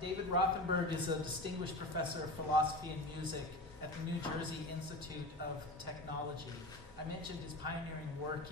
David Rothenberg is a distinguished professor of philosophy and music at the New Jersey Institute of Technology. I mentioned his pioneering work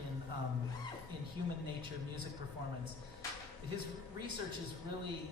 in human nature music performance. His research is really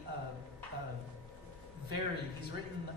varied. He's written,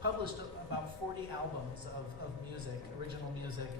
published about 40 albums of music, original music,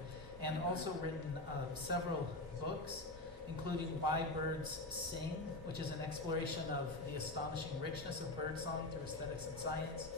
and also written several books, including Why Birds Sing, which is an exploration of the astonishing richness of birdsong through aesthetics and science.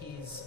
He's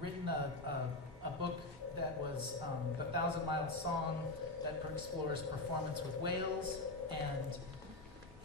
written a book that was The 1,000 Mile Song that explores performance with whales, and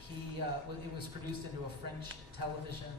it was produced into a French television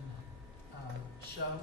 show.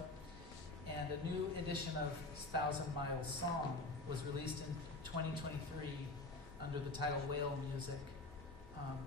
And a new edition of 1,000 Mile Song was released in 2023 under the title Whale Music.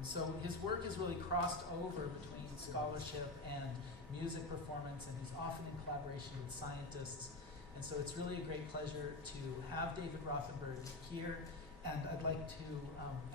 So his work has really crossed over between scholarship and music performance, and he's often in collaboration with scientists. And so it's really a great pleasure to have David Rothenberg here, and I'd like to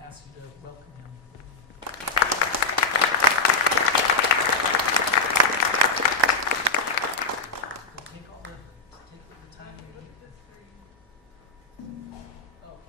ask you to welcome him. Take the time you need. Okay.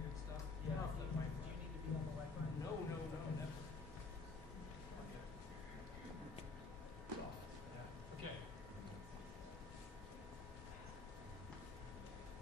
Good stuff. Yeah. Do you need to be on the Wi-Fi? No, never. Okay.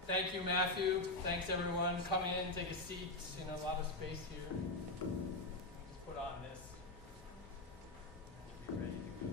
Thank you, Matthew. Thanks, everyone. Come in, take a seat. A lot of space here. Just put on this. Be ready to go.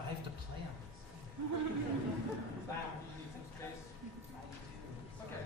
I have to play on this. Wow, you need some space? Okay.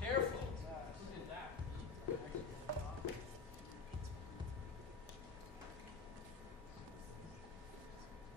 Careful. Who did that?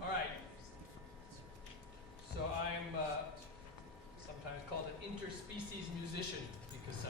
All right. So I'm sometimes called an interspecies musician because I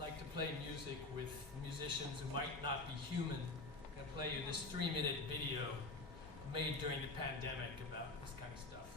like to play music with musicians who might not be human. I'm going to play you this 3-minute video made during the pandemic about this kind of stuff.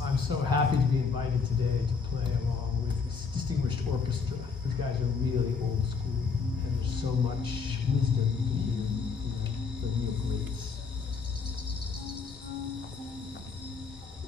I'm so happy to be invited today to play along with this distinguished orchestra. These guys are really old school, and there's so much wisdom you can hear in the real greats.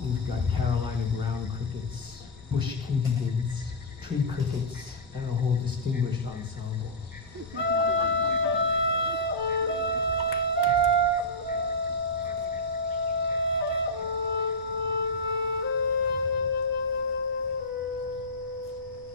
We've got Carolina ground crickets, bush katydids, tree crickets, and a whole distinguished ensemble.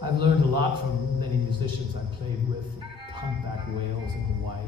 I've learned a lot from many musicians I played with: humpback whales in Hawaii,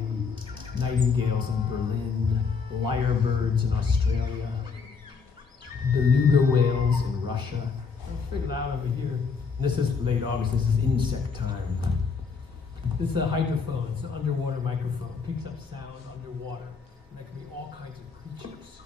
nightingales in Berlin, lyrebirds in Australia, beluga whales in Russia. I figured out over here. This is late August, this is insect time. This is a hydrophone, it's an underwater microphone. It picks up sound underwater. And that can be all kinds of creatures.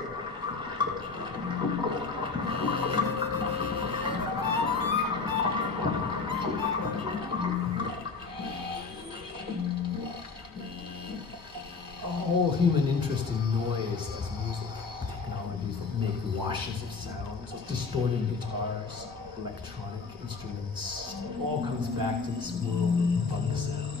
A whole human interest in noise as music. Technologies that make washes of sounds, distorted guitars, electronic instruments. It all comes back to this world of bug sound.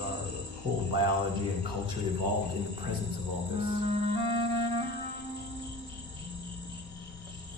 Our whole biology and culture evolved in the presence of all this.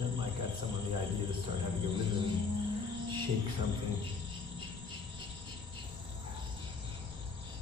That might got someone the idea to start having a rhythm, shake something.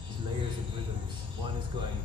These layers of rhythms. One is going,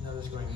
another's going,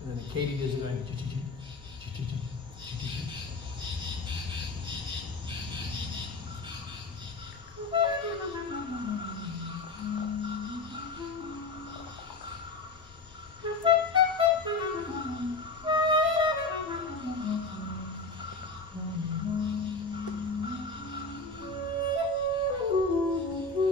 and then the katydids are going.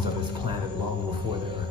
beings on this planet long before there were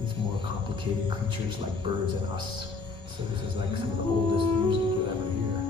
these more complicated creatures like birds and us. So this is like some of the oldest music you'll ever hear.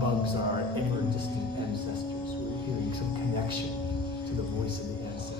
Bugs are ever distant ancestors. We're hearing some connection to the voice of the ancestors.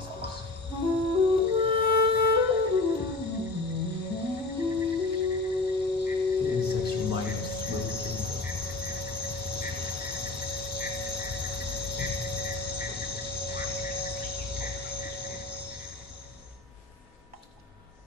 The insects remind us where we came from.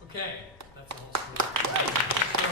Okay, that's the whole story. Right. So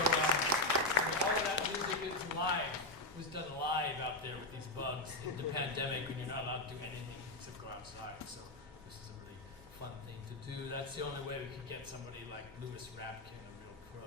all of that music is live. It was done live out there with these bugs in the pandemic when you're not allowed to do anything except go outside. So this is a really fun thing to do. That's the only way we could get somebody like Louis Rapkin, a real pro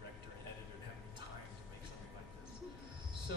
director and editor, to have the time to make something like this. So,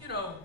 you know,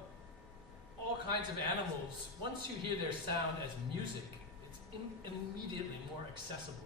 all kinds of animals, once you hear their sound as music, it's immediately more accessible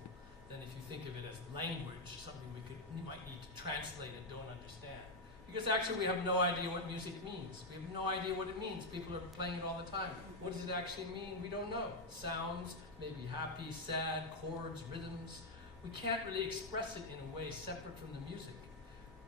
than if you think of it as language, something we might need to translate and don't understand. Because actually we have no idea what music means. We have no idea what it means. People are playing it all the time. What does it actually mean? We don't know. Sounds, maybe happy, sad, chords, rhythms. We can't really express it in a way separate from the music.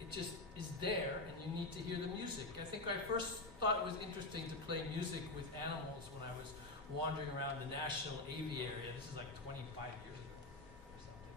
It just is there and you need to hear the music. I think I first thought it was interesting to play music with animals when I was wandering around the National Aviary. This is like 25 years ago or something.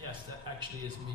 Yes, that actually is me.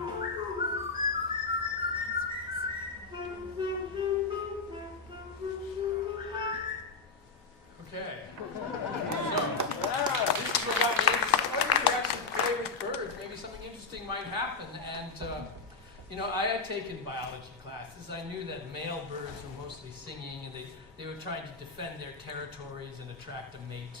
You know, I had taken biology classes. I knew that male birds were mostly singing and they were trying to defend their territories and attract a mate.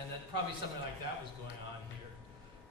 And that probably something like that was going on here.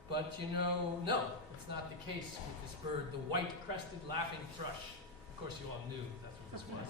But you know, no, it's not the case with this bird, the white-crested laughing thrush. Of course you all knew that's what this was.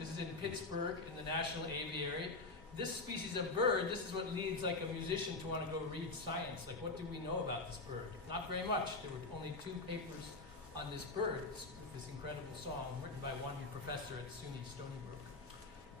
This is in Pittsburgh in the National Aviary. This species of bird, this is what leads like a musician to want to go read science. Like, what do we know about this bird? Not very much. There were only 2 papers on this bird, this incredible song written by one professor at SUNY Stony Brook.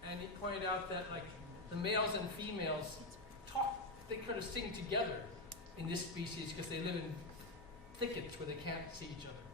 And he pointed out that like the males and females talk, they kind of sing together in this species because they live in thickets where they can't see each other.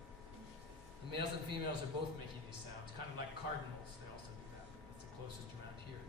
The males and females are both making these sounds, kind of like cardinals, they also do that. That's the closest around here.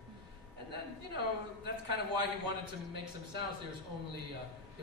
And then, you know, that's kind of why he wanted to make some sounds. There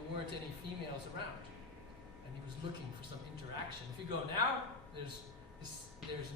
weren't any females around. And he was looking for some interaction. If you go now, there's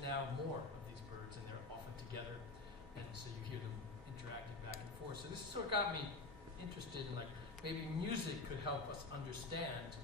now more of these birds, and they're often together, and so you hear them interacting back and forth. So this is what got me interested in like maybe music could help us understand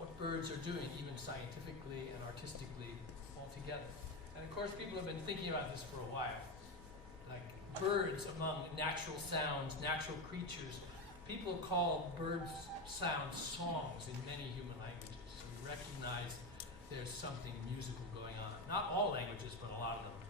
what birds are doing, even scientifically and artistically all together. And of course, people have been thinking about this for a while, like birds among natural sounds, natural creatures. People call birds' sounds songs in many human languages. So we recognize there's something musical going on. Not all languages, but a lot of them.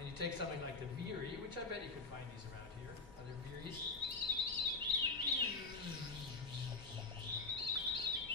And you take something like the veery, which I bet you could find these around here. Are there veeries?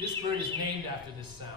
This bird is named after this sound,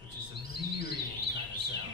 which is a veerying kind of sound.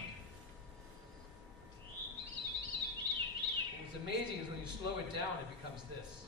And what's amazing is when you slow it down, it becomes this.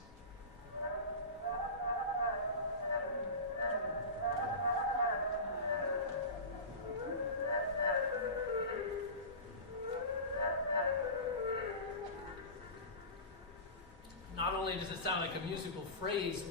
Not only does it sound like a musical phrase,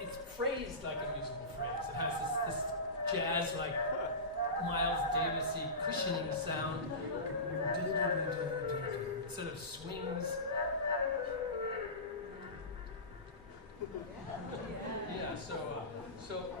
it's phrased like a musical phrase. It has this jazz-like, Miles Davis-y cushioning sound. It sort of swings. Yeah, so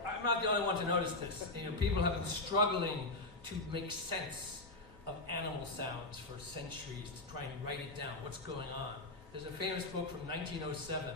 I'm not the only one to notice this. People have been struggling to make sense of animal sounds for centuries, to try and write it down. What's going on? There's a famous book from 1907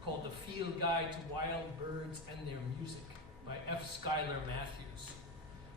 called The Field Guide to Wild Birds and Their Music by F. Schuyler Matthews.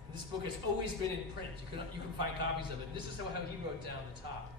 And this book has always been in print. You can find copies of it. And this is how he wrote down the top.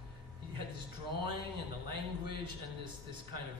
He had this drawing and the language and this kind of.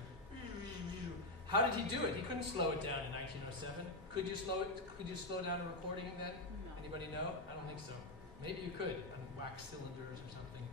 How did he do it? He couldn't slow it down in 1907. Could you slow down a recording then? No. Anybody know? I don't think so. Maybe you could on wax cylinders or something.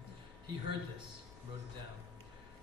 He heard this, wrote it down.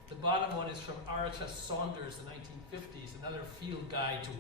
The bottom one is from R.H.S. Saunders, the 1950s, another field guide to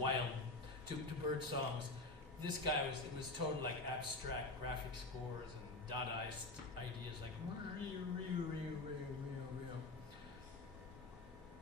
bird songs. This guy was total like abstract graphic scores and Dadaist ideas like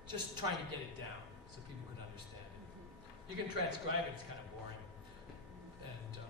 just trying to get it down so people could understand it. You can transcribe it, it's kind of boring. And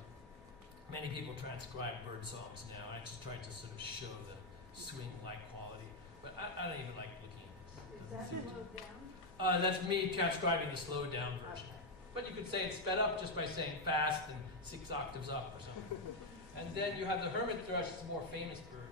many people transcribe bird songs now. I just tried to sort of show the swing-like quality. But I don't even like looking at this. Is that slowed down? That's me transcribing the slowed down version. Okay. But you could say it's sped up just by saying fast and 6 octaves up or something. And then you have the hermit thrush, it's a more famous bird.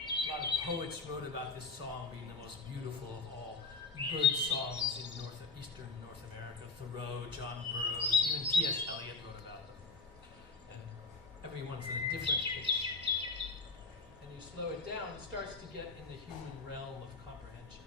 A lot of poets wrote about this song being the most beautiful of all bird songs in eastern North America. Thoreau, John Burroughs, even T.S. Eliot wrote about them. And everyone's at a different pitch. And you slow it down, it starts to get in the human realm of comprehension.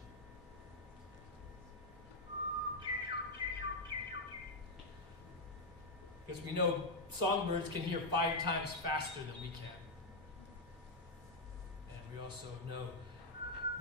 Because we know songbirds can hear 5 times faster than we can. And we also know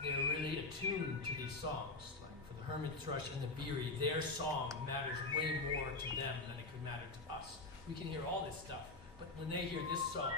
they're really attuned to these songs. Like for the hermit thrush and the veery, their song matters way more to them than it could matter to us. We can hear all this stuff, but when they hear this song,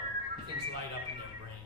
things light up in their brain.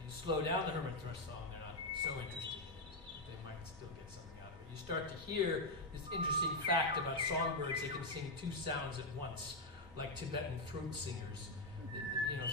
You slow down the hermit thrush song, they're not so interested in it. They might still get something out of it. You start to hear this interesting fact about songbirds. They can sing 2 sounds at once, like Tibetan throat singers.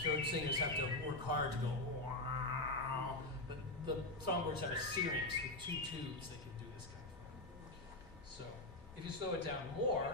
Throat singers have to work hard to go, wow. But the songbirds have a syrinx with 2 tubes. They can do this kind of thing. So if you slow it down more,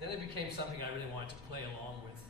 then it became something I really wanted to play along with.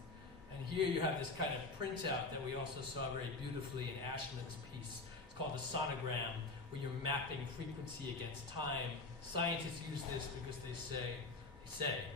And here you have this kind of printout that we also saw very beautifully in Ashman's piece. It's called a sonogram, where you're mapping frequency against time. Scientists use this because they say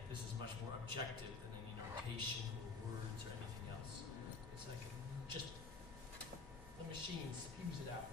this is much more objective than any notation or words or anything else. It's like just the machine spews it out.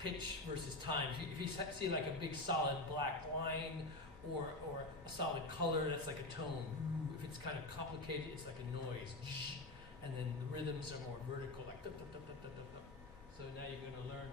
Pitch versus time. If you see like a big solid black line or a solid color, that's like a tone. If it's kind of complicated, it's like a noise. And then the rhythms are more vertical, like dup, dup, dup, dup, dup, dup, dup. So now you're going to learn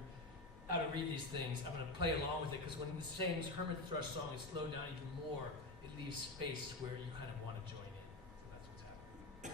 how to read these things. I'm going to play along with it because when the same hermit thrush song is slowed down even more, it leaves space where you kind of want to join in. So that's what's happening.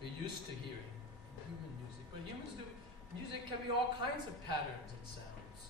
you're used to hearing human music. But music can be all kinds of patterns and sounds.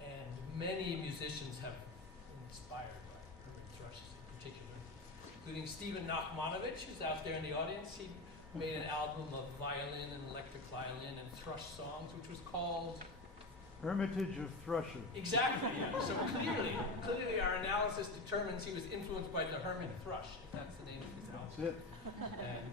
And many musicians have been inspired by Hermit thrushes in particular, including Stephen Nachmanovich, who's out there in the audience. He made an album of violin and electric violin and thrush songs, which was called Hermitage of Thrushes. Exactly, yeah. So clearly our analysis determines he was influenced by the hermit thrush, if that's the name of his album. That's it. And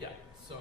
yeah, so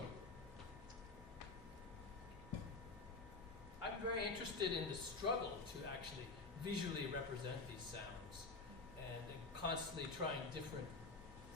I'm very interested in the struggle to actually visually represent these sounds and constantly trying different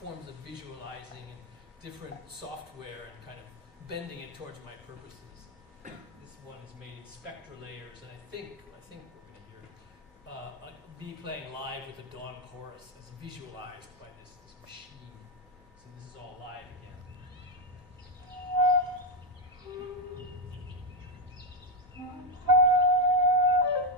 forms of visualizing and different software and kind of bending it towards my purposes. This one is made in spectral layers, and I think we're going to hear me playing live with the dawn chorus as visualized by this machine. So this is all live again.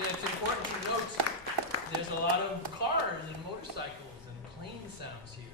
It's important to note there's a lot of cars and motorcycles and plane sounds here.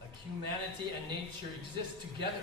Like humanity and nature exist together.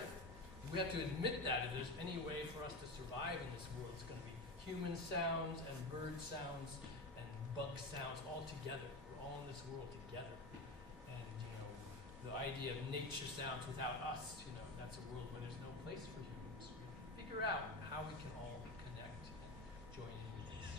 We have to admit that if there's any way for us to survive in this world, it's going to be human sounds and bird sounds and bug sounds all together. We're all in this world together. And, the idea of nature sounds without us, that's a world where there's no place for humans. We figure out how we can all connect and join in with this.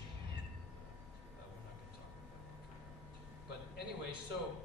We're not going to talk about that. But anyway, so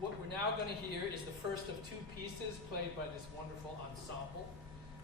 what we're now going to hear is the first of two pieces played by this wonderful ensemble.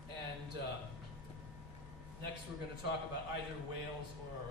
And next we're going to talk about either whales or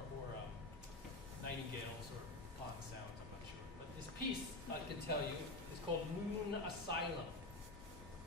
nightingales or pond sounds, I'm not sure. But this piece, I can tell you, is called LOON ASYLUM.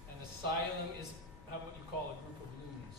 And ASYLUM is what you call a group of loons,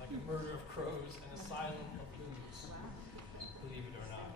like a murder of crows, an asylum of loons, believe it or not.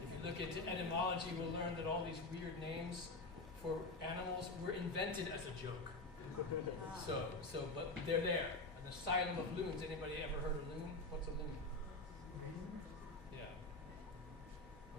If you look into etymology, we'll learn that all these weird names for animals were invented as a joke. But they're there. An asylum of loons. Anybody ever heard of loon? What's a loon? Yeah.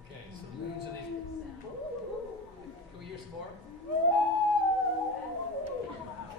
Okay, so loons are these. Can we hear some more?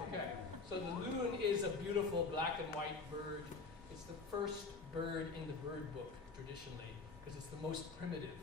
Okay, so the loon is a beautiful black and white bird. It's the first bird in the bird book, traditionally, because it's the most primitive.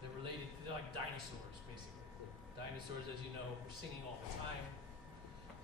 They're related, they're like dinosaurs, basically. Dinosaurs, as you know, were singing all the time,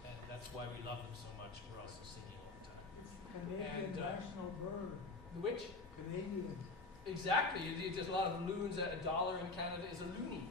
and that's why we love them so much. We're also singing all the time. Canadian national bird. Which? Canadian. Exactly. There's a lot of loons. $1 in Canada is a loonie.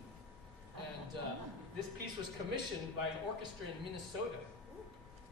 And this piece was commissioned by an orchestra in Minnesota,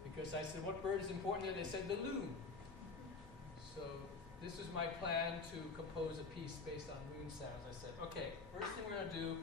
because I said, what bird is important there? They said the loon. So this was my plan to compose a piece based on loon sounds. I said, okay, first thing we're going to do,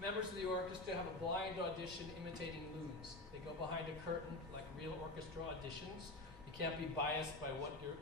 members of the orchestra have a blind audition imitating loons. They go behind a curtain like real orchestra auditions. You can't be biased by what your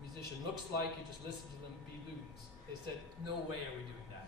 musician looks like. You just listen to them be loons. They said, no way are we doing that.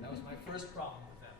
That was my first problem with them.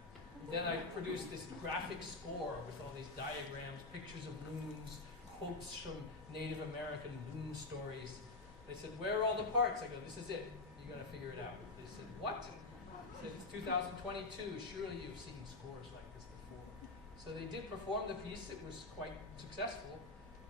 Then I produced this graphic score with all these diagrams, pictures of loons, quotes from Native American loon stories. They said, where are all the parts? I go, this is it. You got to figure it out. They said, what? I said, it's 2022. Surely you've seen scores like this before. So they did perform the piece. It was quite successful,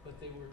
but they were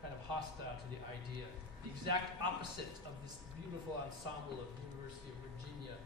kind of hostile to the idea. The exact opposite of this beautiful ensemble of University of Virginia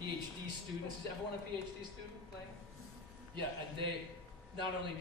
PhD students. Is everyone a PhD student playing? Yeah, and they not only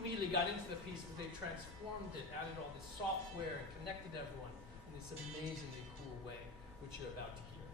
immediately got into the piece, but they transformed it, added all this software, and connected everyone in this amazingly cool way, which you're about to hear.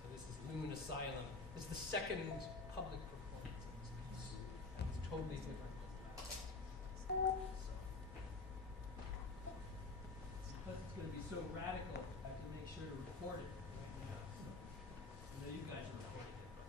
So this is LOON ASYLUM. This is the second public performance of this piece, and it's totally different than that. Because it's going to be so radical, I have to make sure to record it right now. I know you guys are recording it, but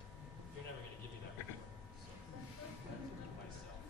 you're never going to give me that recording. So I have to do it myself.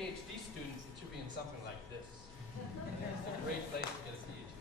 PhD students, it should be in something like this. It's a great place to get a PhD.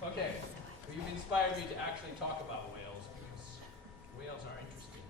Okay, well, you've inspired me to actually talk about whales because whales are interesting.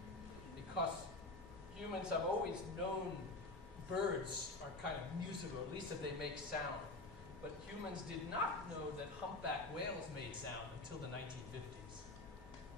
Because humans have always known birds are kind of musical, at least that they make sound. But humans did not know that humpback whales made sound until the 1950s,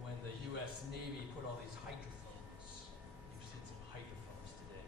when the US Navy put all these hydrophones. You've seen some hydrophones today.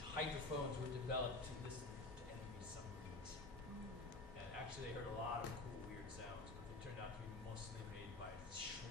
These hydrophones were developed to listen to enemy submarines. And actually they heard a lot of cool, weird sounds, but they turned out to be mostly made by shrimp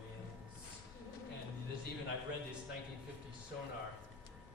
whales. And there's even, I've read these 1950 sonar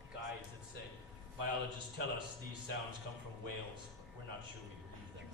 guides that say, biologists tell us these sounds come from whales. We're not sure we believe them.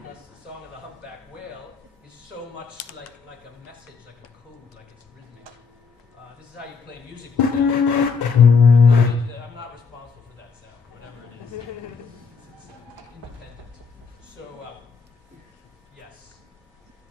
Because the song of the humpback whale is so much like a message, like a code, like it's rhythmic. This is how you play music with that. I'm not responsible for that sound, whatever it is. It's independent. So, yes.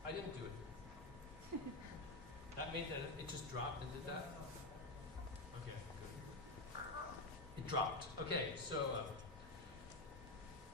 I didn't do it. That made that, it just dropped and did that? Okay, good. It dropped. Okay, so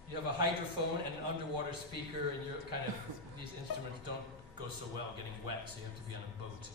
you have a hydrophone and an underwater speaker, and you're kind of, these instruments don't go so well getting wet, so you have to be on a boat.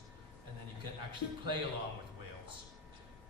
And then you can actually play along with whales.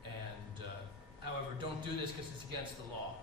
And, however, don't do this because it's against the law.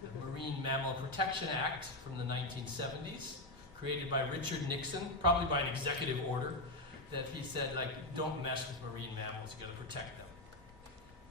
The Marine Mammal Protection Act from the 1970s, created by Richard Nixon, probably by an executive order, that he said, like, don't mess with marine mammals, you gotta protect them.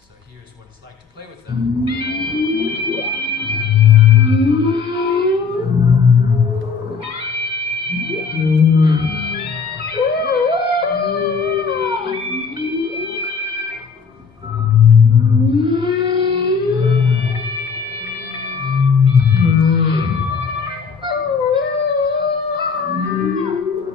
So here's what it's like to play with them.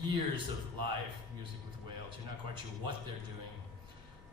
Years of live music with whales. You're not quite sure what they're doing.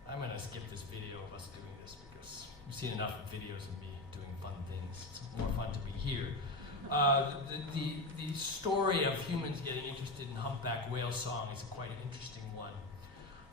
I'm going to skip this video of us doing this because you've seen enough videos of me doing fun things. It's more fun to be here. The story of humans getting interested in humpback whale song is quite an interesting one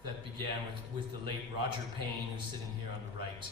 that began with the late Roger Payne, who's sitting here on the right,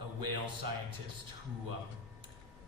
a whale scientist who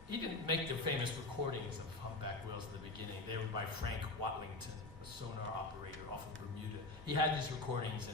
he didn't make the famous recordings of humpback whales at the beginning. They were by Frank Watlington, sonar operator off of Bermuda. He had these recordings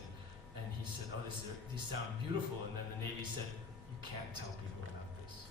and he said, oh, these sound beautiful. And then the Navy said, you can't tell people about this.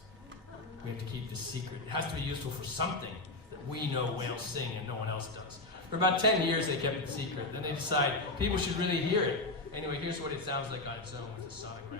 We have to keep this secret. It has to be useful for something that we know whales sing and no one else does. For about 10 years they kept it secret. Then they decided people should really hear it. Anyway, here's what it sounds like on its own with a sonogram.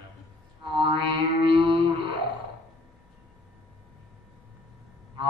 I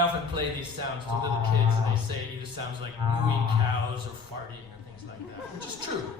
often play these sounds to little kids and they say it either sounds like mooing cows or farting or things like that, which is true.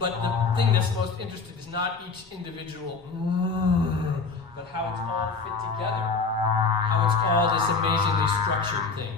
But the thing that's most interesting is not each individual but how it's all fit together, how it's all this amazingly structured thing.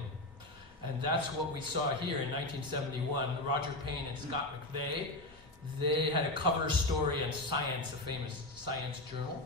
And that's what we saw here in 1971. Roger Payne and Scott McVeigh, they had a cover story in Science, a famous science journal,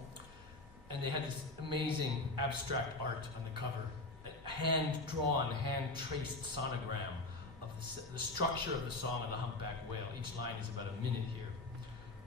and they had this amazing abstract art on the cover, a hand-drawn, hand-traced sonogram of the structure of the song of the humpback whale. Each line is about a minute here,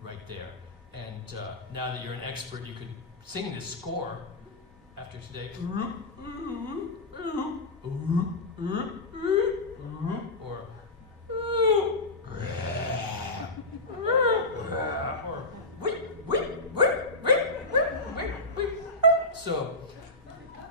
right there. And now that you're an expert, you could sing this score after today. Or so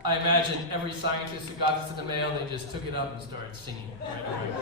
I imagine every scientist who got this in the mail, they just took it up and started singing right away.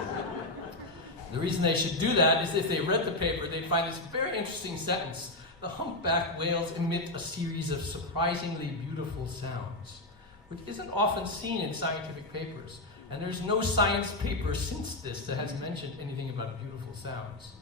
The reason they should do that is if they read the paper, they'd find this very interesting sentence. The humpback whales emit a series of surprisingly beautiful sounds, which isn't often seen in scientific papers. And there's no science paper since this that has mentioned anything about beautiful sounds.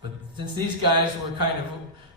But since these guys were kind of,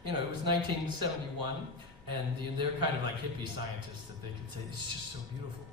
it was 1971, And they're kind of like hippie scientists that they could say, it's just so beautiful.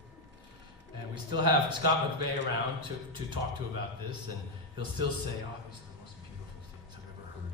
And we still have Scott McVeigh around to talk to about this, and he'll still say, oh, these are the most beautiful things I've ever heard.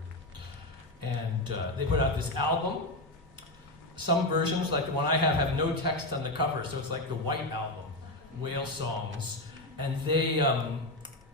And they put out this album. Some versions, like the one I have no text on the cover, so it's like the white album, whale songs. And they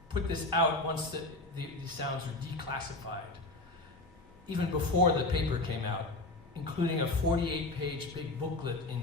put this out once these sounds were declassified, even before the paper came out, including a 48-page big booklet in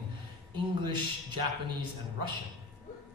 English, Japanese, and Russian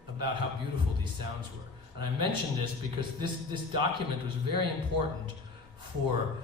about how beautiful these sounds were. And I mention this because this document was very important for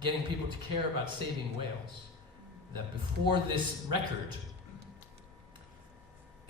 getting people to care about saving whales. That before this record,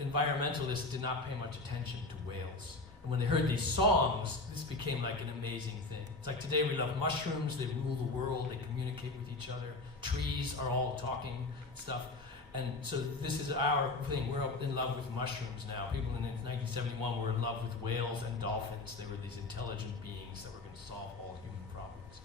environmentalists did not pay much attention to whales. And when they heard these songs, this became like an amazing thing. It's like today we love mushrooms, they rule the world, they communicate with each other. Trees are all talking stuff. And so this is our thing. We're in love with mushrooms now. People in 1971 were in love with whales and dolphins. They were these intelligent beings that were going to solve all human problems.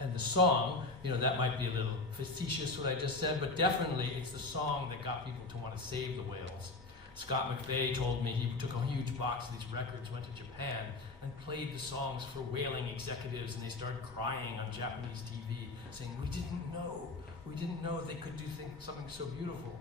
And the song, that might be a little facetious what I just said, but definitely it's the song that got people to want to save the whales. Scott McVeigh told me he took a huge box of these records, went to Japan, and played the songs for whaling executives, and they started crying on Japanese TV, saying, we didn't know they could do something so beautiful.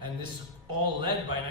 And this all led by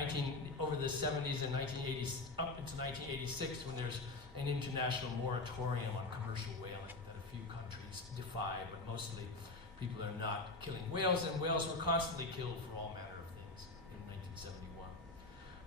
over the 70s and 1980s, up into 1986, when there's an international moratorium on commercial whaling that a few countries defy, but mostly people are not killing whales, and whales were constantly killed for all manner of things in 1971.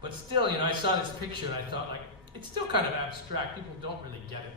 But still, I saw this picture and I thought, it's still kind of abstract. People don't really get it.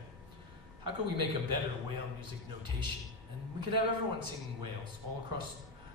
How can we make a better whale music notation? And we could have everyone singing whales,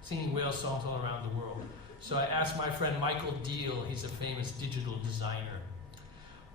singing whale songs all around the world. So I asked my friend Michael Deal, he's a famous digital designer,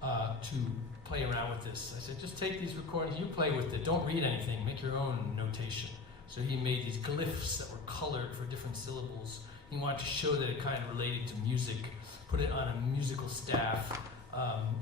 to play around with this. I said, just take these recordings, you play with it, don't read anything, make your own notation. So he made these glyphs that were colored for different syllables. He wanted to show that it kind of related to music, put it on a musical staff.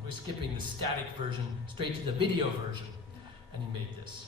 We're skipping the static version straight to the video version, and he made this.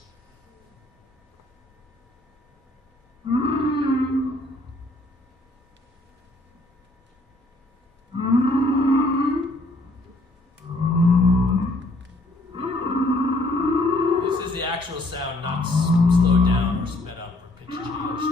This is the actual sound, not slowed down or sped up or pitch changed.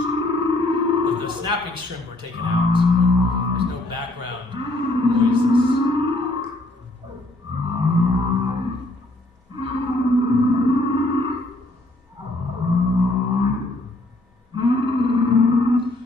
But the snapping shrimp were taken out. There's no background noises.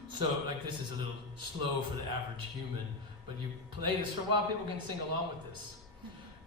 So, this is a little slow for the average human, but you play this for a while, people can sing along with this.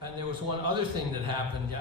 And there was one other thing that happened.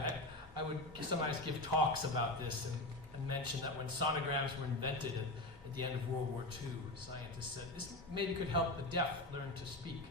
I would sometimes give talks about this and mention that when sonograms were invented at the end of World War II, scientists said this maybe could help the deaf learn to speak,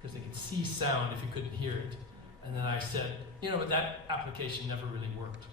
because they could see sound if you couldn't hear it. And then I said, but that application never really worked.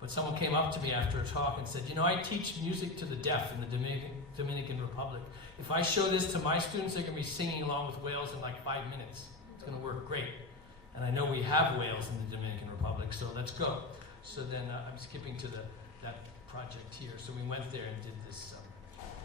But someone came up to me after a talk and said, I teach music to the deaf in the Dominican Republic. If I show this to my students, they're going to be singing along with whales in 5 minutes. It's going to work great. And I know we have whales in the Dominican Republic, so let's go. So then I'm skipping to that project here. So we went there and did this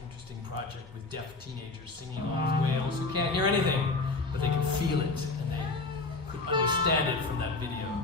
interesting project with deaf teenagers singing along with whales who can't hear anything, but they can feel it, and they could understand it from that video.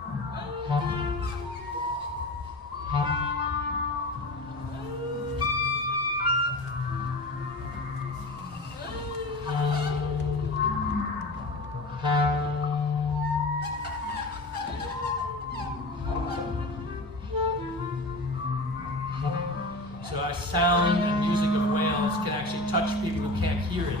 Sound and music of whales can actually touch people who can't hear it,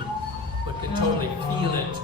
but can totally feel it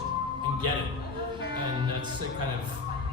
and get it. And that's the kind of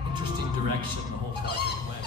interesting direction the whole project went.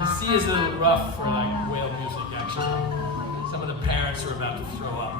The sea is a little rough for whale music, actually. Some of the parents are about to throw up.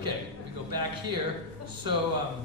Okay, we go back here. So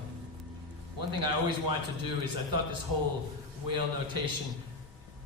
one thing I always wanted to do is I thought this whole whale notation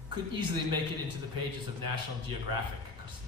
could easily make it into the pages of National Geographic, because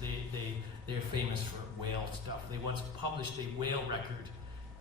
they're famous for whale stuff. They once published a whale record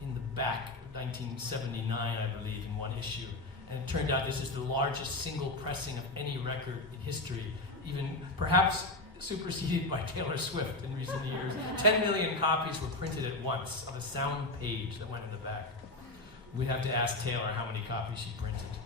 in the back 1979, I believe, in one issue. And it turned out this is the largest single pressing of any record in history, even perhaps superseded by Taylor Swift in recent years. 10 million copies were printed at once of a sound page that went in the back. We'd have to ask Taylor how many copies she printed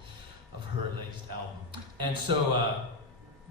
of her latest album. And so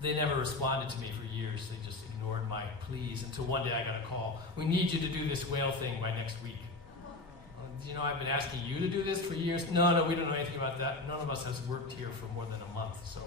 they never responded to me for years. They just ignored my pleas until one day I got a call. We need you to do this whale thing by next week. You know, I've been asking you to do this for years. No, we don't know anything about that. None of us has worked here for more than a month. So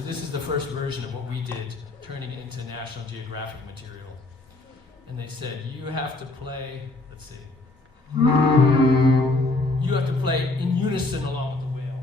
this is the first version of what we did, turning it into National Geographic material. And they said, you have to play, let's see. You have to play in unison along with the whale.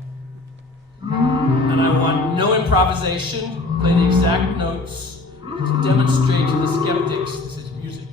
And I want no improvisation, play the exact notes to demonstrate to the skeptics this is music.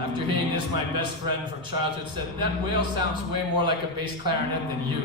After hearing this, my best friend from childhood said, that whale sounds way more like a bass clarinet than you.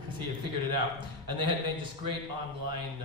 Because he had figured it out. And they had made this great online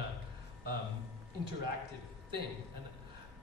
interactive thing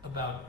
about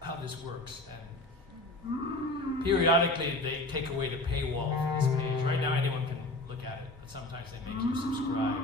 how this works. And periodically they take away the paywall from this page. Right now anyone can look at it, but sometimes they make you subscribe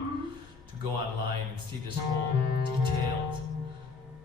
to go online and see this whole detailed,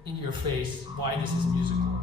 in your face, why this is musical.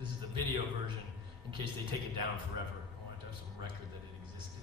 This is the video version, in case they take it down forever. I wanted to have some record that it existed.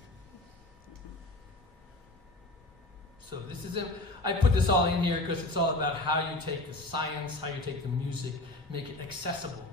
So this is it. I put this all in here because it's all about how you take the science, how you take the music, make it accessible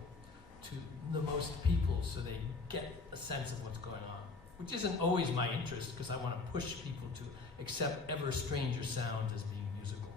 to the most people so they get a sense of what's going on. Which isn't always my interest, because I want to push people to accept ever stranger sounds as being musical.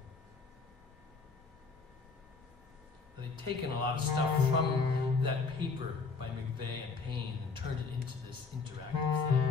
They've taken a lot of stuff from that paper by McVeigh and Payne and turned it into this interactive thing.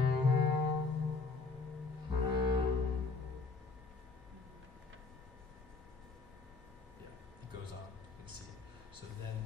Yeah, it goes on. You can see it. So then,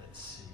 let's see.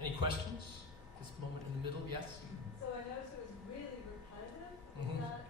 Any questions? This moment in the middle, yes? So I noticed it was really repetitive. Mhm. Is that,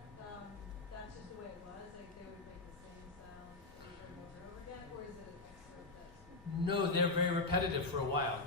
that's just the way it was? Like they would make the same sound over and over and over again? Or is it an excerpt that's... No, they're very repetitive for a while.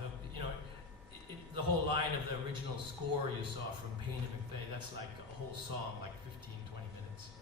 The whole line of the original score you saw from Payne and McVeigh, that's like a whole song, like 15, 20 minutes.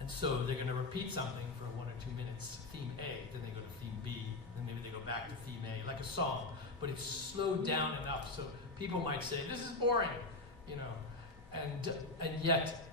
And so they're going to repeat something for 1 or 2 minutes, theme A, then they go to theme B, then maybe they go back to theme A, like a song. But it's slowed down enough so people might say, this is boring, and yet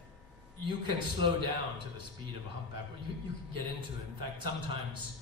you can slow down to the speed of a humpback. You can get into it. In fact, sometimes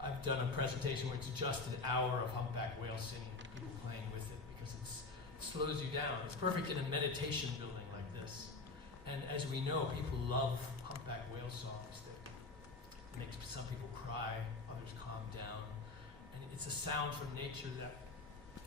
I've done a presentation where it's just an hour of humpback whale singing, people playing with it, because it slows you down. It's perfect in a meditation building like this. And as we know, people love humpback whale songs. That makes some people cry, others calm down. And it's a sound from nature that,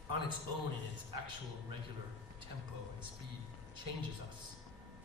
on its own, in its actual regular tempo and speed, changes us.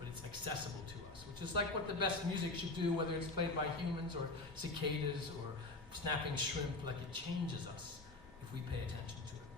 But it's accessible to us, which is like what the best music should do, whether it's played by humans or cicadas or snapping shrimp. Like, it changes us if we pay attention to it.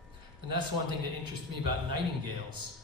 And that's one thing that interests me about nightingales,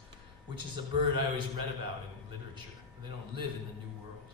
which is a bird I always read about in literature. They don't live in the New World.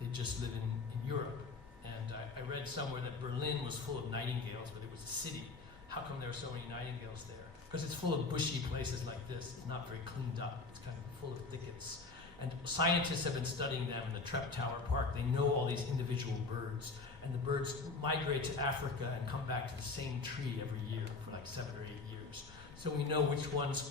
They just live in Europe. And I read somewhere that Berlin was full of nightingales, but it was a city. How come there are so many nightingales there? Because it's full of bushy places like this. It's not very cleaned up. It's kind of full of thickets. And scientists have been studying them in the Trep Tower Park. They know all these individual birds. And the birds migrate to Africa and come back to the same tree every year for like 7 or 8 years. So we know which ones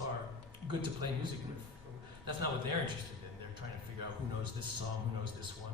are good to play music with. That's not what they're interested in. They're trying to figure out who knows this song, who knows this one.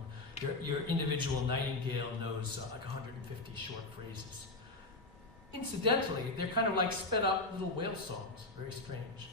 Your individual nightingale knows like 150 short phrases. Incidentally, they're kind of like sped up little whale songs. Very strange.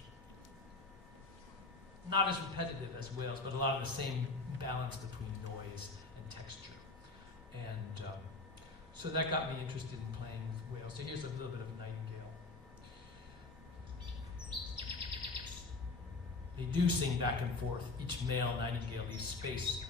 Not as repetitive as whales, but a lot of the same balance between noise and texture. And so that got me interested in playing with whales. So here's a little bit of a nightingale. They do sing back and forth. Each male nightingale leaves space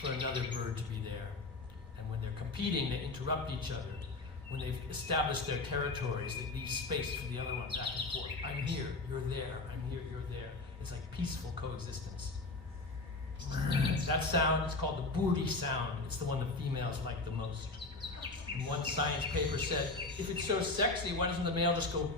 for another bird to be there. And when they're competing, they interrupt each other when they've established their territories, they leave space for the other one back and forth. I'm here, you're there, I'm here, you're there. It's like peaceful coexistence. That sound is called the boordy sound. It's the one the females like the most. And one science paper said, if it's so sexy, why doesn't the male just go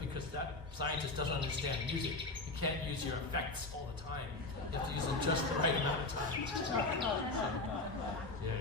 because that scientist doesn't understand music. You can't use your effects all the time. You have to use them just the right amount of time. Yeah.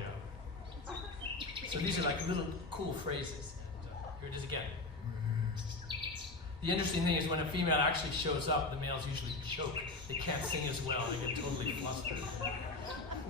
So these are like little cool phrases. And here it is again. The interesting thing is when a female actually shows up, the males usually choke. They can't sing as well. They get totally flustered,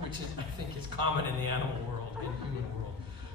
which is, I think is common in the animal world, in the human world.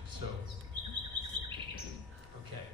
So, okay.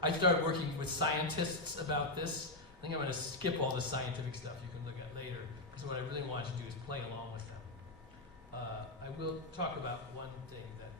I started working with scientists about this. I think I'm going to skip all the scientific stuff you can look at later, because what I really want to do is play along with them. I will talk about one thing that,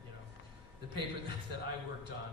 the paper that I worked on,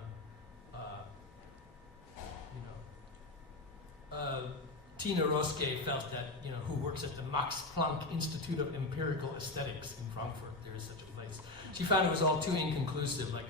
Tina Roske felt that, who works at the Max Planck Institute of Empirical Aesthetics in Frankfurt, there is such a place. She found it was all too inconclusive, like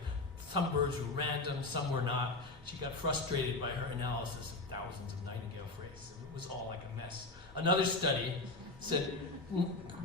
some birds were random, some were not. She got frustrated by her analysis of thousands of nightingale phrases. It was all like a mess. Another study said,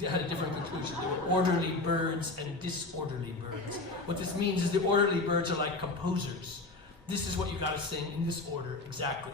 had a different conclusion. There were orderly birds and disorderly birds. What this means is the orderly birds are like composers. This is what you gotta sing in this order, exactly.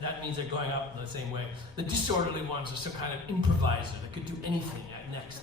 That means they're going up in the same way. The disorderly ones are some kind of improviser that could do anything at next,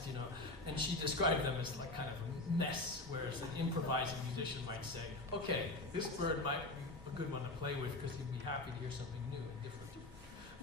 And she described them as like kind of a mess, whereas an improvising musician might say, okay, this bird might be a good one to play with because he'd be happy to hear something new and different.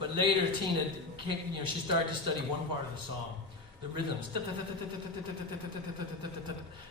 But later, Tina, she started to study one part of the song, the rhythms,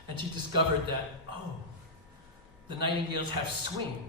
and she discovered that, the nightingales have swing.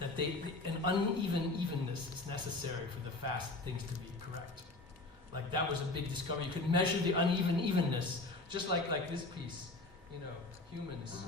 That an uneven evenness is necessary for the fast things to be correct. Like that was a big discovery. You could measure the uneven evenness, just like this piece, humans.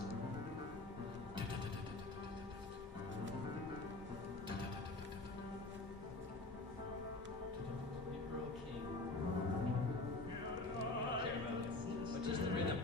But just the rhythm.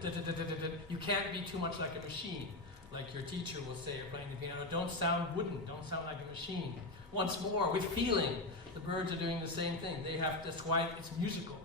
You can't be too much like a machine. Like your teacher will say, you're playing the piano, don't sound wooden, don't sound like a machine. Once more, with feeling. The birds are doing the same thing. That's why it's musical.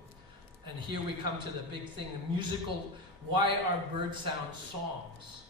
And here we come to the big thing, the musical. Why are bird sound songs?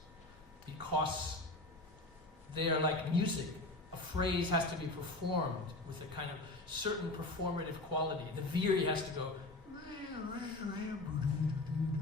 Because they are like music. A phrase has to be performed with a kind of certain performative quality. The veery has to go,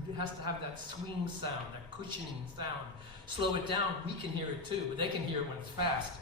it has to have that swing sound, that cushioning sound. Slow it down, we can hear it too, but they can hear it when it's fast.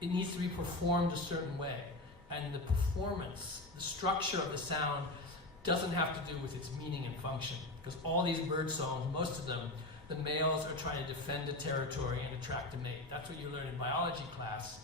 It needs to be performed a certain way. And the performance, the structure of the sound, doesn't have to do with its meaning and function. Because all these bird songs, most of them, the males are trying to defend a territory and attract a mate. That's what you learn in biology class.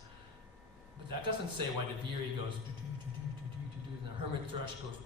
But that doesn't say why the veery goes do-do-do-do-do-do-do, and the hermit thrush goes.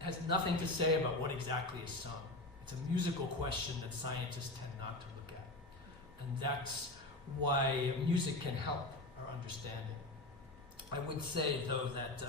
It has nothing to say about what exactly is sung. It's a musical question that scientists tend not to look at. And that's why music can help our understanding. I would say, though, that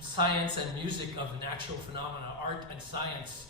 science and music of natural phenomena, art and science,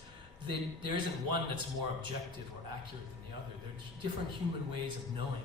there isn't one that's more objective or accurate than the other. There's different human ways of knowing.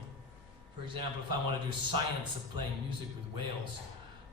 For example, if I want to do science of playing music with whales,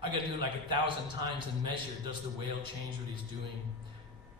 I got to do it like 1,000 times and measure, does the whale change what he's doing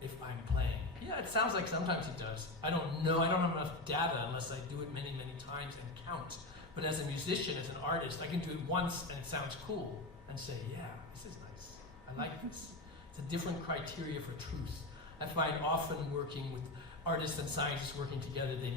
if I'm playing? Yeah, it sounds like sometimes he does. I don't know, I don't have enough data unless I do it many, many times and count. But as a musician, as an artist, I can do it once and it sounds cool and say, yeah, this is nice. I like this. It's a different criteria for truth. I find often working with artists and scientists working together, they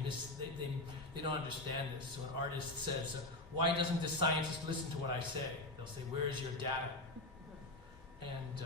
don't understand this. So an artist says, why doesn't this scientist listen to what I say? They'll say, where is your data? And,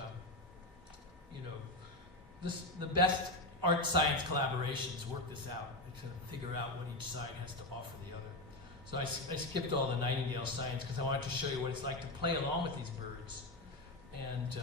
the best art-science collaborations work this out. They kind of figure out what each side has to offer the other. So I skipped all the nightingale science because I wanted to show you what it's like to play along with these birds. And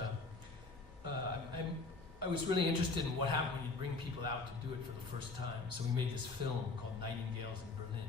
I was really interested in what happened when you bring people out to do it for the first time. So we made this film called Nightingales in Berlin.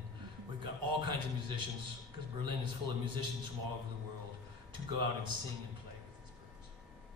We've got all kinds of musicians, because Berlin is full of musicians from all over the world, to go out and sing and play with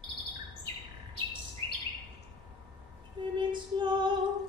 these birds. Keep it slow.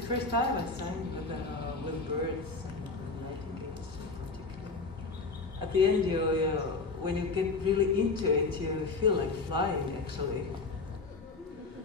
the first time I sang with birds and nightingales in particular. At the end, when you get really into it, you feel like flying, actually.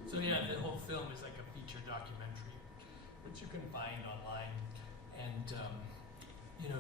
So yeah, the whole film is like a feature documentary, which you can find online, and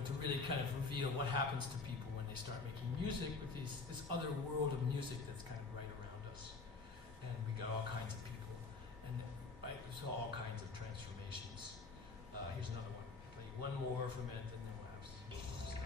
to really kind of reveal what happens to people when they start making music with this other world of music that's kind of right around us, and we got all kinds of people, and I saw all kinds of transformations. Here's another one. I'll play you one more from it, and then we'll have some stuff.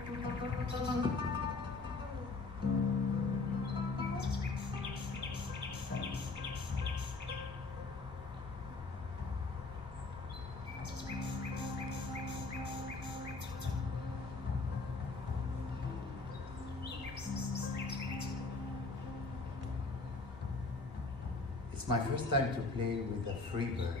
It's my first time to play with a free bird.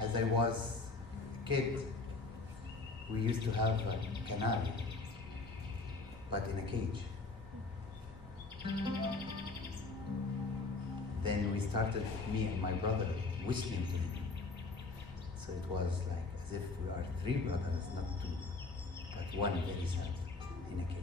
As I was a kid, we used to have a canary, but in a cage. Then we started, me and my brother, whistling to him. So it was like as if we are three brothers, not two, but one very sad in a cage.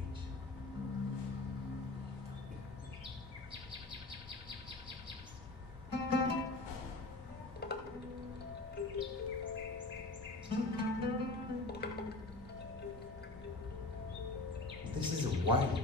This is a wild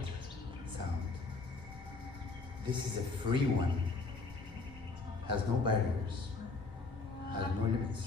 sound. This is a free one. Has no barriers, has no limits.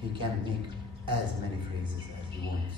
He can make as many phrases as he wants.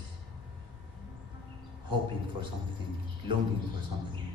Hoping for something, longing for something.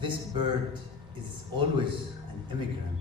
This bird is always an immigrant.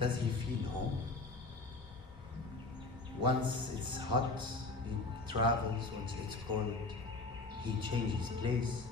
Does he feel home? Once it's hot, he travels. Once it's cold, he changes place.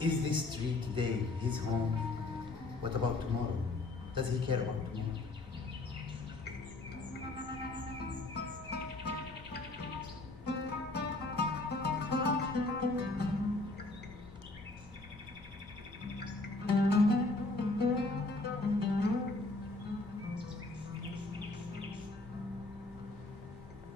Is this tree today his home? What about tomorrow? Does he care about tomorrow?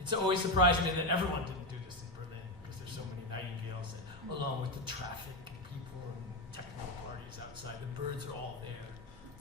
It's always surprising me that everyone didn't do this in Berlin, because there's so many nightingales, and along with the traffic and people and techno parties outside. The birds are all there,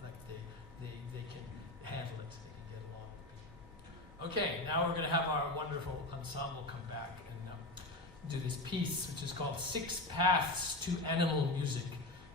like they can handle it. They can get along with people. Okay, now we're going to have our wonderful ensemble come back and do this piece, which is called 6 Paths to Animal Music.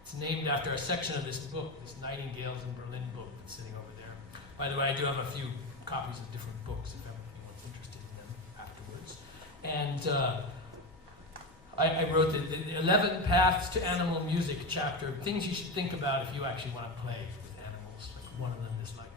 It's named after a section of this book, this Nightingales in Berlin book that's sitting over there. By the way, I do have a few copies of different books if anyone's interested in them afterwards. And I wrote the 11 Paths to Animal Music chapter, things you should think about if you actually want to play with animals. Like one of them is like,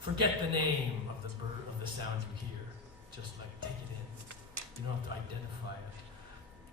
forget the name of the bird, of the sound you hear. Just like take it in. You don't have to identify it.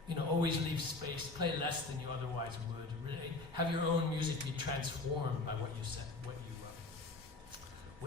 You know, always leave space, play less than you otherwise would. Really have your own music be transformed by what you said, what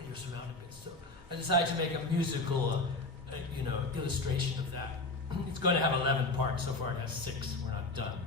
you're surrounded with. So I decided to make a musical, illustration of that. It's going to have 11 parts. So far it has 6. We're not done.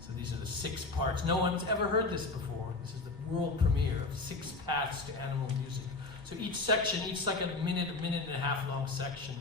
So these are the 6 parts. No one's ever heard this before. This is the world premiere of 6 Paths to Animal Music. So each section, each like a minute and a half long section,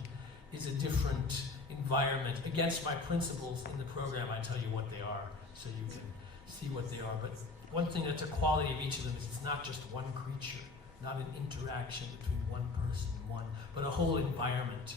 is a different environment. Against my principles in the program, I tell you what they are, so you can see what they are. But one thing that's a quality of each of them is it's not just one creature, not an interaction between one person and one, but a whole environment,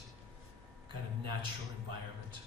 kind of natural environment.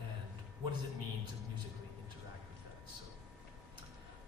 And what does it mean to musically interact with that? So,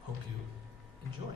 hope you enjoy.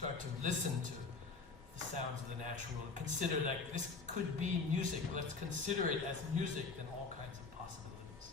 start to listen to the sounds of the natural world, consider that this could be music. Let's consider it as music, then all kinds of possibilities.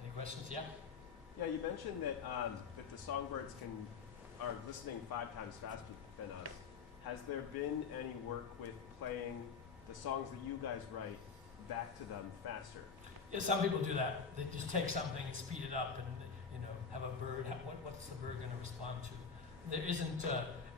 Any questions? Yeah? Yeah, you mentioned that that the songbirds are listening 5 times faster than us. Has there been any work with playing the songs that you guys write back to them faster? Yeah, some people do that. They just take something and speed it up and, you know, have a bird. What's the bird going to respond to? There isn't,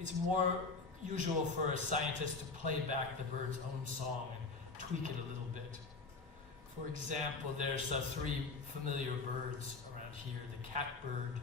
it's more usual for a scientist to play back the bird's own song and tweak it a little bit. For example, there's 3 familiar birds around here, the catbird,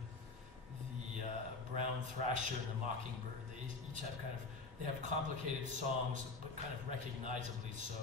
the brown thrasher, and the mockingbird. They each have they have complicated songs, but kind of recognizably so.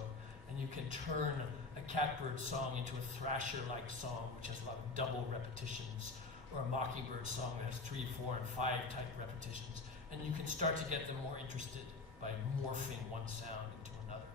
And you can turn a catbird song into a thrasher-like song, which has a lot of double repetitions, or a mockingbird song that has 3, 4, and 5 type repetitions. And you can start to get them more interested by morphing one sound into another.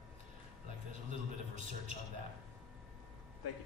Like there's a little bit of research on that. Thank you.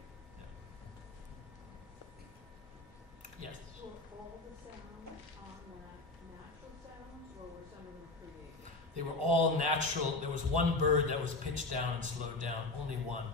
Yeah. Yes. Were all the sounds on that natural sounds, or were some of them created? They were all natural. There was one bird that was pitched down and slowed down, only one,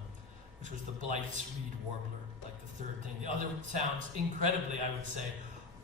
which was the Blythe's reed warbler, like the 3rd thing. The other sounds, incredibly, I would say,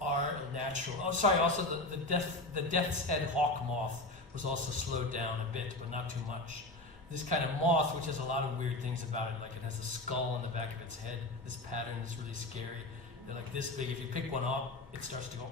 are natural. Oh, sorry, also the death's head hawk moth was also slowed down a bit, but not too much. This kind of moth, which has a lot of weird things about it, like it has a skull on the back of its head. This pattern is really scary. They're like this big. If you pick one up, it starts to go.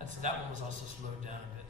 And so that one was also slowed down a bit.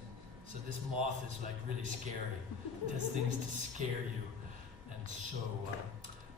So this moth is like really scary. It does things to scare you. And so,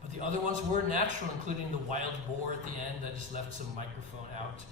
but the other ones were natural, including the wild boar at the end. I just left some microphone out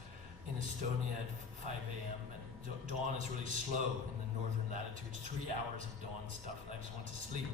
in Estonia at 5 a.m. And dawn is really slow in the northern latitudes, 3 hours of dawn stuff. And I just went to sleep.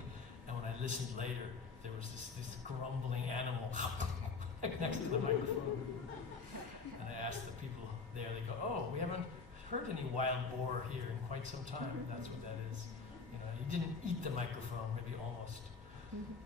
And when I listened later, there was this grumbling animal like next to the microphone. And I asked the people there, they go, oh, we haven't heard any wild boar here in quite some time. If that's what that is. You know, he didn't eat the microphone, maybe almost.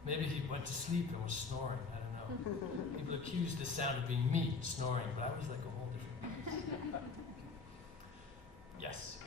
Maybe he went to sleep and was snoring. I don't know. People accused the sound of being me snoring, but I was like a whole different. Yes.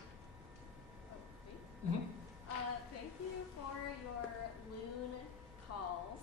Mm-hmm. Thank you for your LOON calls.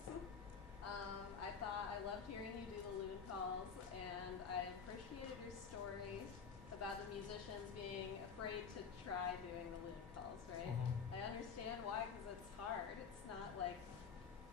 I loved hearing you do the LOON calls, and I appreciated your story about the musicians being afraid to try doing the LOON calls, right? Mm-hmm. I understand why, because it's hard. It's not like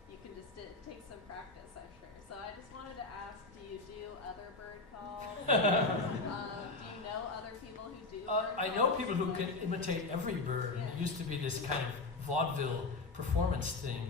you can just it takes some practice, I'm sure. So I just wanted to ask, do you do other bird calls? Do you know other people who do bird I know calls? people who can imitate every bird. Yeah. It used to be this kind of vaudeville performance thing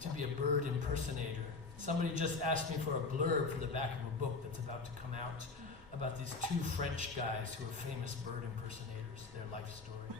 to be a bird impersonator. Somebody just asked me for a blurb for the back of a book that's about to come out about these two French guys who are famous bird impersonators, their life story.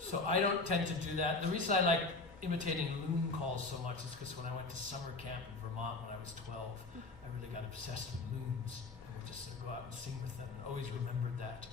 So I don't tend to do that. The reason I like imitating LOON calls so much is because when I went to summer camp in Vermont when I was 12, I really got obsessed with loons. And would just go out and sing with them and always remembered that.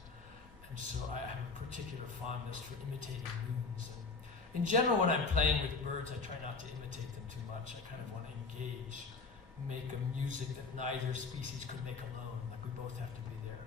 And so I have a particular fondness for imitating loons. And in general, when I'm playing with birds, I try not to imitate them too much. I kind of want to engage, make a music that neither species could make alone. Like we both have to be there.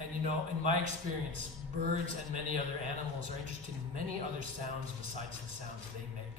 And you know, in my experience, birds and many other animals are interested in many other sounds besides the sounds they make.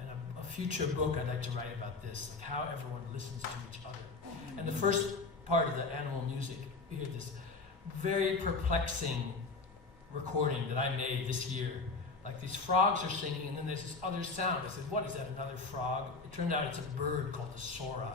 And a future book I'd like to write about this, like how everyone listens to each other. And the first part of the animal music, you hear this very perplexing recording that I made this year. Like these frogs are singing, and then there's this other sound. I said, what is that, another frog? It turned out it's a bird called the sora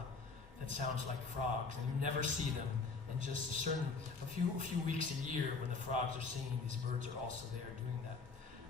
that sounds like frogs, and you never see them. And just a few weeks a year when the frogs are singing, these birds are also there doing that.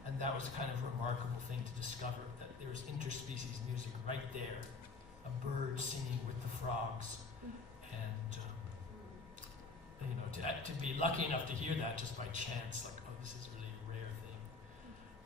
And that was kind of a remarkable thing to discover, that there's interspecies music right there. A bird singing with the frogs. And you know, to be lucky enough to hear that just by chance, like, oh, this is really a rare thing.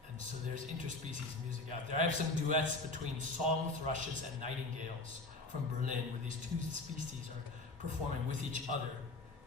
And so there's interspecies music out there. I have some duets between song thrushes and nightingales from Berlin, where these two species are performing with each other.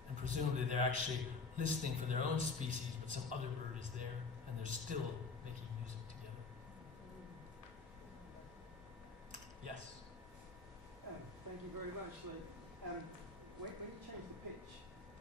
And presumably they're actually listening for their own species, but some other bird is there, and they're still making music together. Yes? Thank you very much, Lee. When you change the pitch,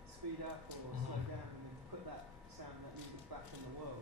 speed up or slow down, and then put that sound, that music back in the world,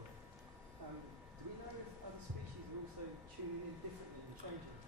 do we know if other species are also tuning in differently and changing?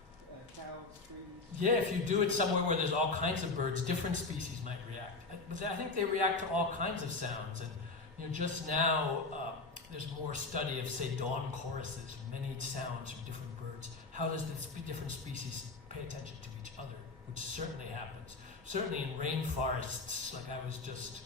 Cows, trees? Yeah, if you do it somewhere where there's all kinds of birds, different species might react. But I think they react to all kinds of sounds. And you know, just now, there's more study of, say, dawn choruses, many sounds from different birds. How does the different species pay attention to each other, which certainly happens. Certainly in rainforests, like I was just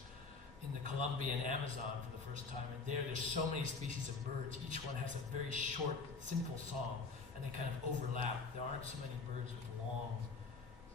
in the Colombian Amazon for the first time, and there's so many species of birds. Each one has a very short, simple song, and they kind of overlap. There aren't so many birds with long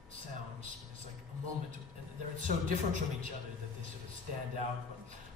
sounds. It's like a moment, and they're so different from each other that they sort of stand out.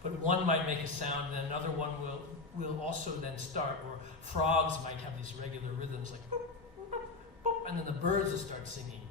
But one might make a sound, and another one will also then start. Or frogs might have these regular rhythms, like boop, boop, boop, and then the birds will start singing.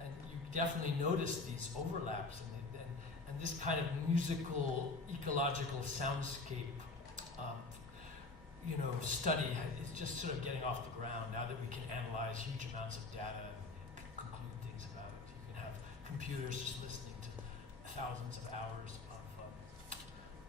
And you definitely notice these overlaps, and this kind of musical, ecological soundscape, study is just sort of getting off the ground now that we can analyze huge amounts of data and conclude things about it. You can have computers just listening to thousands of hours of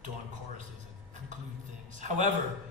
dawn choruses and conclude things. However,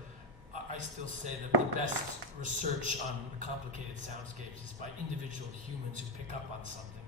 I still say that the best research on complicated soundscapes is by individual humans who pick up on something.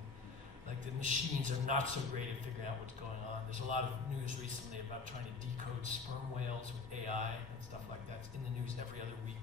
Like the machines are not so great at figuring out what's going on. There's a lot of news recently about trying to decode sperm whales with AI and stuff like that. It's in the news every other week.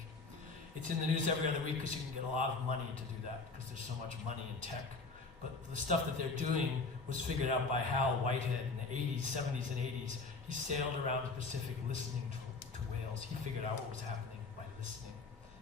It's in the news every other week because you can get a lot of money to do that because there's so much money in tech. But the stuff that they're doing was figured out by Hal Whitehead in the 80s, 70s and 80s. He sailed around the Pacific listening to whales. He figured out what was happening by listening.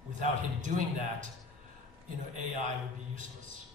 Without him doing that, AI would be useless.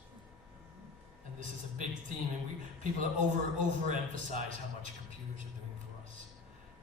And this is a big theme, and people overemphasize how much computers are doing for us.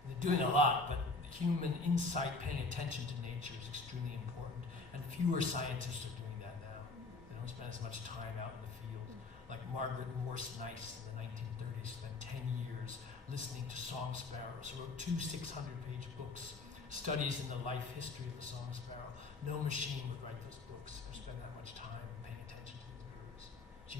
And they're doing a lot, but human insight, paying attention to nature is extremely important, and fewer scientists are doing that now. They don't spend as much time out in the field. Like Margaret Morse Nice in the 1930s spent 10 years listening to song sparrows. He wrote 2 600-page books, studies in the life history of the song sparrow. No machine would write those books or spend that much time paying attention to these birds. She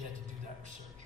had to do that research.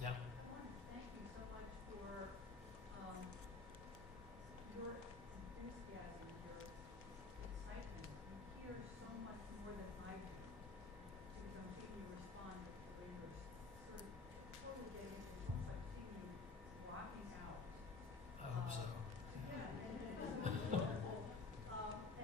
Yeah. I want to thank you so much for your enthusiasm, your excitement. You hear so much more than I do. Because I'm seeing you respond to later, sort of totally getting into it. It's like seeing you rocking out. I hope so. Yeah, and it's wonderful.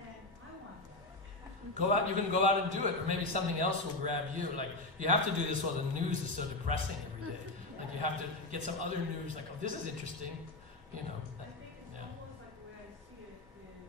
And I want that. Go out, you can go out and do it, or maybe something else will grab you. Like, you have to do this while the news is so depressing every day. Like, you have to get some other news, like, oh, this is interesting, you know. I think it's almost like the way I see it is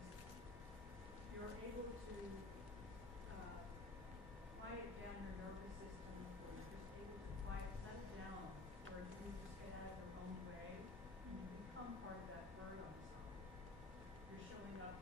you're able to quiet down your nervous system, or you're just able to quiet, shut it down, or you just get out of their own way, and you become part of that bird ensemble. You're showing up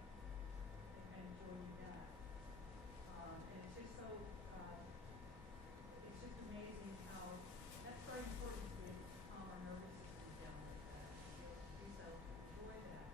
and joining that. And it's just so, it's just amazing how, that's very important to calm our nervous system down like that. We so enjoy that.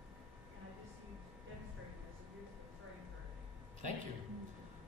And I just see you demonstrating this, it's very encouraging. Thank you.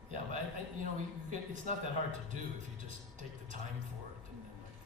Yeah, but you know, it's not that hard to do if you just take the time for it and like,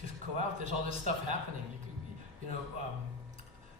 just go out. There's all this stuff happening.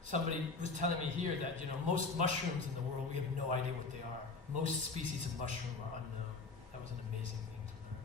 Somebody was telling me here that most mushrooms in the world, we have no idea what they are. Most species of mushroom are unknown. That was an amazing thing to learn.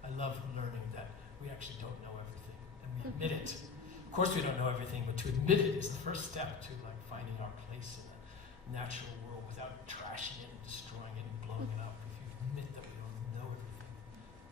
I love learning that we actually don't know everything, and we admit it. Of course, we don't know everything, but to admit it is the first step to like finding our place in the natural world without trashing it and destroying it and blowing it up. If you admit that we don't know everything,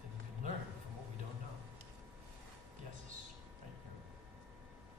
then you can learn from what we don't know. Yes, right here.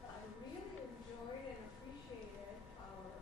I really enjoyed and appreciated our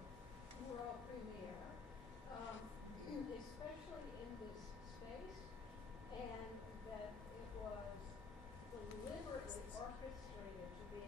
world premiere, especially in this space, and that it was deliberately orchestrated to be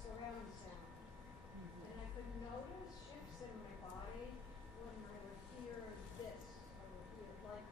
surround sound. And I could notice shifts in my body when I would hear this, I would hear like,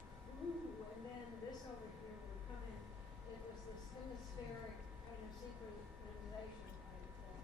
ooh, and then this over here would come in. It was this hemispheric kind of synchronization kind of thing.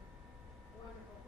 Wonderful.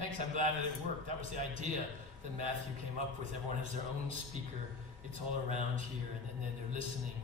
Thanks, I'm glad that it worked. That was the idea that Matthew came up with. Everyone has their own speaker. It's all around here, and then they're listening,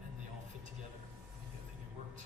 and they all fit together. I think it worked.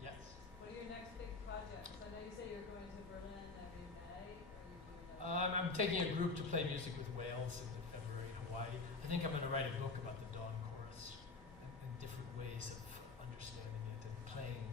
Yes? What are your next big projects? I know you say you're going to Berlin every May. Are you doing that? I'm taking a group to play music with whales in February, Hawaii. I think I'm going to write a book about the dawn chorus and different ways of understanding it and playing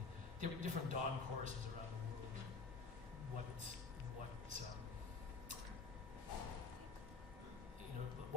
different dawn choruses around the world.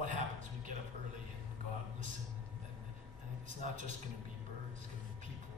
What happens when you get up early and go out and listen, and it's not just going to be birds, it's going to be people.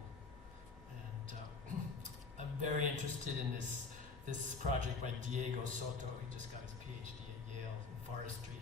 And I'm very interested in this project by Diego Soto. He just got his PhD at Yale in forestry.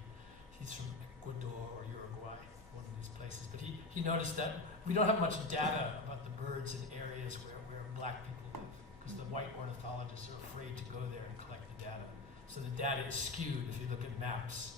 He's from Ecuador or Uruguay, one of these places. But he noticed that we don't have much data about the birds in areas where black people live, because the white ornithologists are afraid to go there and collect the data. So the data is skewed if you look at maps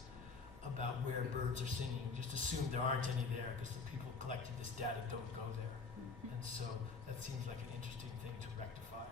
about where birds are singing. Just assume there aren't any there because the people collecting this data don't go there. And so that seems like an interesting thing to rectify.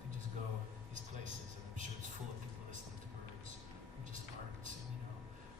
You just go these places, and I'm sure it's full of people listening to birds who just aren't,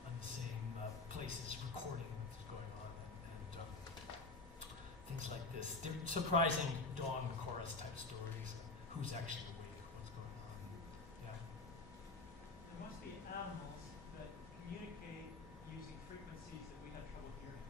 on the same places recording what's going on, and things like this. Surprising dawn chorus type stories. Who's actually awake? What's going on? Yeah. There must be animals that communicate using frequencies that we have trouble hearing.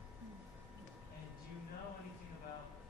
And do you know anything about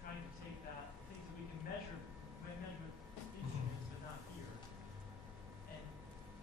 trying to take that, things that we can measure with instruments but not hear, and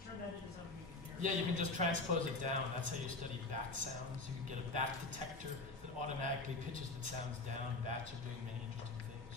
turn that into something we can hear? Yeah, you can just transpose it down. That's how you study bat sounds. You can get a bat detector that automatically pitches the sounds down. Bats are doing many interesting things.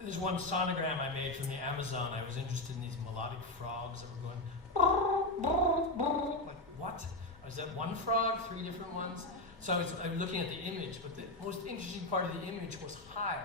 There's one sonogram I made from the Amazon. I was interested in these melodic frogs that were going like, what? Is that one frog? 3 different ones? So I was looking at the image, but the most interesting part of the image was high.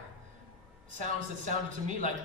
Sounds that sounded to me like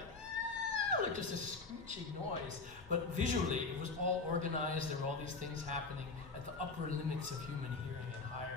just a screeching noise. But visually, it was all organized. There were all these things happening at the upper limits of human hearing and higher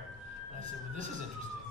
I said, well, this is interesting.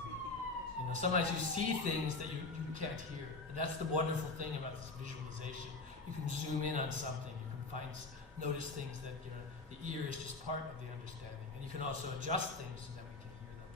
You know, sometimes you see things that you can't hear. And that's the wonderful thing about this visualization. You can zoom in on something. You can notice things that, you know, the ear is just part of the understanding. And you can also adjust things so that we can hear them.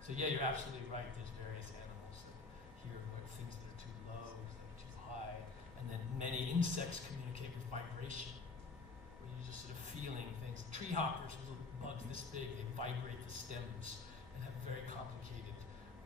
So yeah, you're absolutely right. There's various animals that hear things that are too low, that are too high. And then many insects communicate with vibration. Where you're just sort of feeling things. Tree hoppers, little bugs this big, they vibrate the stems and have very complicated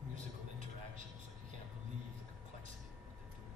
musical interactions. Like you can't believe the complexity of what they're doing.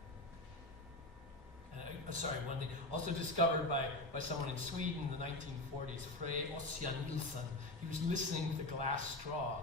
And sorry, one thing also discovered by someone in Sweden in the 1940s, Frey Ossian Nilsson. He was listening to the glass straw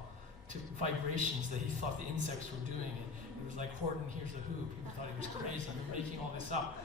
to vibrations that he thought the insects were doing, and it was like Horton Hears a Who. People thought he was crazy, he was making all this up.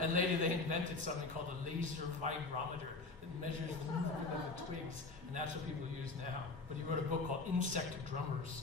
And later they invented something called a laser vibrometer that measures the movement of the twigs, and that's what people use now. But he wrote a book called Insect Drummers,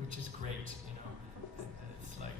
which is great, you know. And it's like,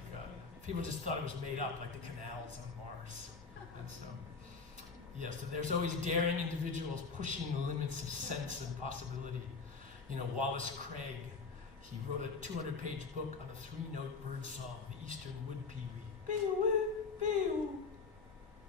people just thought it was made up, like the canals on Mars. And so, yes, so there's always daring individuals pushing the limits of sense and possibility. You know, Wallace Craig, he wrote a 200-page book on a 3-note bird song, the Eastern wood pewee. Pew-wee, pew,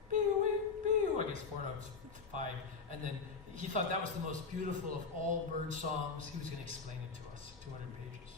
pew-wee, pew. I guess 4 notes, 5. And then he thought that was the most beautiful of all bird songs. He was going to explain it to us, 200 pages.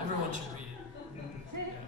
Everyone should read it. Yeah. Yeah.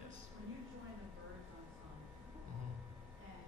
Yes. When you join the birds ensemble, and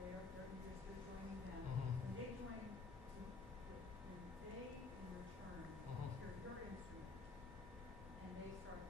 they're interested in joining them, when they join, when they in return hear your instrument, and they start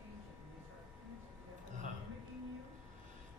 changing, they're mimicking you.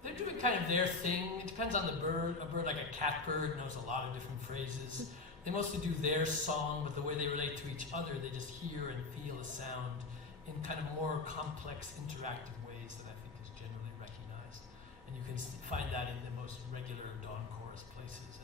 They're doing kind of their thing. It depends on the bird. A bird like a catbird knows a lot of different phrases. They mostly do their song, but the way they relate to each other, they just hear and feel a sound in kind of more complex, interactive ways that I think is generally recognized. And you can find that in the most regular dawn chorus places.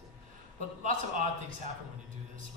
But lots of odd things happen when you do this.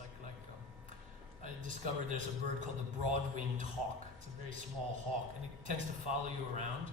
I discovered there's a bird called the broad-winged hawk. It's a very small hawk, and it tends to follow you around.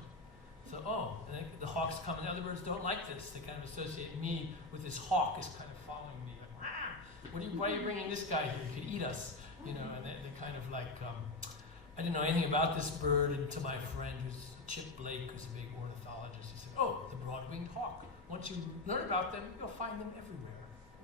So, and then the hawks come, and the other birds don't like this. They kind of associate me with this hawk as kind of following me. Like, why are you bringing this guy here? He could eat us, you know. And they kind of like, I didn't know anything about this bird until my friend, who's Chip Blake, who's a big ornithologist. He said, the broad-winged hawk. Once you learn about them, you'll find them everywhere.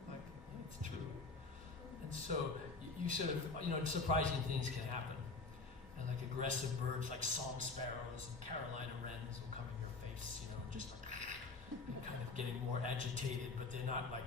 Like, it's true. And so you sort of, you know, surprising things can happen. And like aggressive birds like song sparrows and Carolina wrens will come in your face, you know, just like, kind of getting more agitated, but they're not like,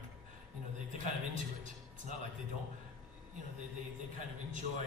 you know, they're kind of into it. It's not like they don't, you know, they kind of enjoy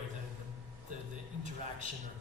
the interaction, or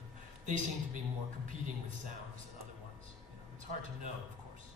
they seem to be more competing with sounds than other ones. You know, it's hard to know, of course.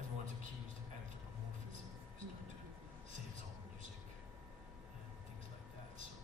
Everyone's accused of anthropomorphism. You start to say it's all music and things like that. So,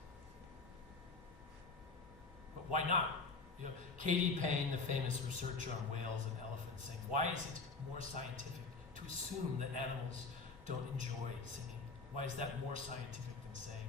but why not? You know, Katie Payne, the famous researcher on whales and elephants, saying, why is it more scientific to assume that animals don't enjoy singing? Why is that more scientific than saying,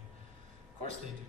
of course they do?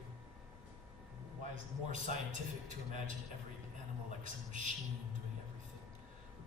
Why is it more scientific to imagine every animal like some machine doing everything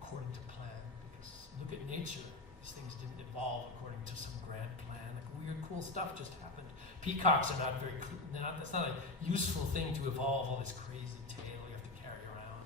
according to plan? Because look at nature. These things didn't evolve according to some grand plan. Like weird, cool stuff just happened. Peacocks are not very cool. That's not a useful thing to evolve, all this crazy tail you have to carry around.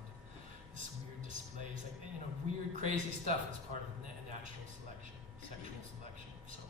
This weird displays, like, you know, weird, crazy stuff is part of natural selection, sexual selection. So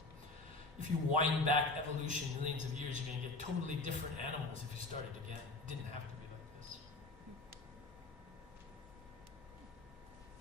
if you wind back evolution millions of years, you're going to get totally different animals if you started again. It didn't have to be like this.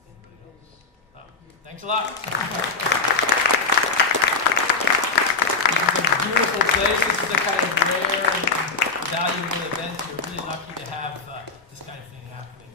Anybody else? Thanks a lot. This is a beautiful place. This is a kind of rare and valuable event. We're really lucky to have this kind of thing happening.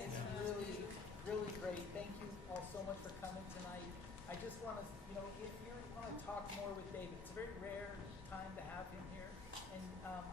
It's really, really great. Thank you all so much for coming tonight. I just want to, you know, if you want to talk more with David, it's a very rare time to have him here. And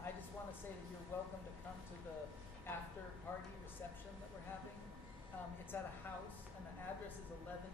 I just want to say that you're welcome to come to the after-party reception that we're having. It's at a house, and the address is 1118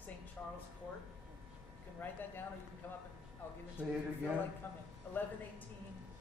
St. Charles Court. You can write that down, or you can come up and I'll give it to you if you feel like coming. 1118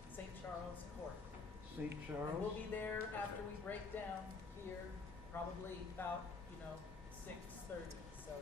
St. Charles Court. St. Charles? And we'll be there after we break down here, probably about, 6:30. So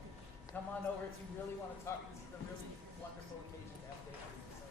come on over if you really want to talk. This is a really wonderful occasion to have David. So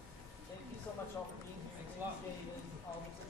thank you so much all for being here. Thanks a lot. David, all the